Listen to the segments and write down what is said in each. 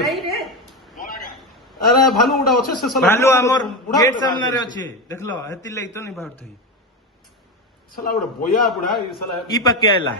नहीं रे अरे भालू उड़ा अच्छे से साला भालू हमर गेट सामने रे अच्छे देखलो हेती लई तो नहीं बाहर थई साला उड़ा बोया बुढ़ा ये साला ई पक्के आइला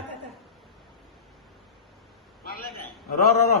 रो रो रो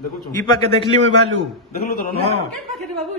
देखो छु ई पक्के देखली मैं भालू देखलो तो ना हां क्या पाके रे बाबू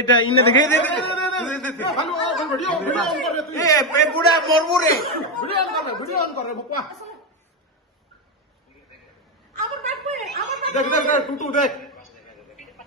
इटा इने देखे दे भालू वीडियो वीडियो ऑन कर रे तू ए बुढ़ा मरबू रे वीडियो ऑन कर रे भुपा আমার ব্যাগ पे देख देख देख टूटू देख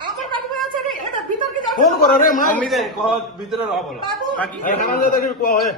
আমার ব্যাগ पे আছে রে এটা ভিতর কি যাও फोन कर रे मां अम्मी दे कह भीतर रह बोला बाबू बाकी ए खान ले देख को है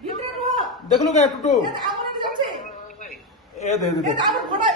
ভিতরে রো देख लो क्या टूटू এটা আমার এনে যাচ্ছে ए दे दे এটা আমার ঘোড়া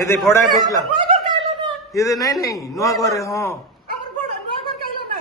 ए दे फोड़ा देखला আমার কাইলো না ये दे नहीं नुआ करे हां আমার ঘোড়া নরমাল কাইলো না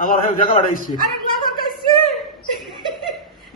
আমার है जगह बड़ा इसी আরে নরমাল কাইছে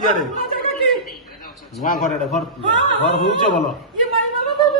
ইয়ারে জায়গা কি जुआ घर एडा घर घर होउचे बोलो ये माई बाबा बाबू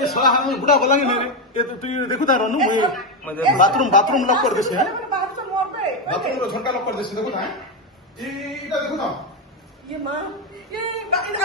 ये साला हम बुढ़ा बोला कि नहीं रे ये तो तू देखु ता रनु बाथरूम लॉक कर देसे है बाहर से मोड़ दे बाथरूम रो झंडा लॉक कर देसे देखु ता इटा देखु ता ये मां ये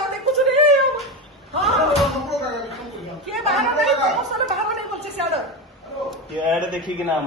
आपने कुछ नहीं है हां के बाहर नहीं साले बाहर नहीं बोलছে স্যার ये ऐड देखी कि नाम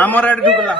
हमर ऐड ढुकला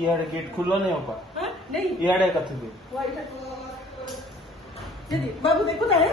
ये ऐड गेट खुलो नहीं होगा हां नहीं ये ऐड कथि दे बाबू देखो ना है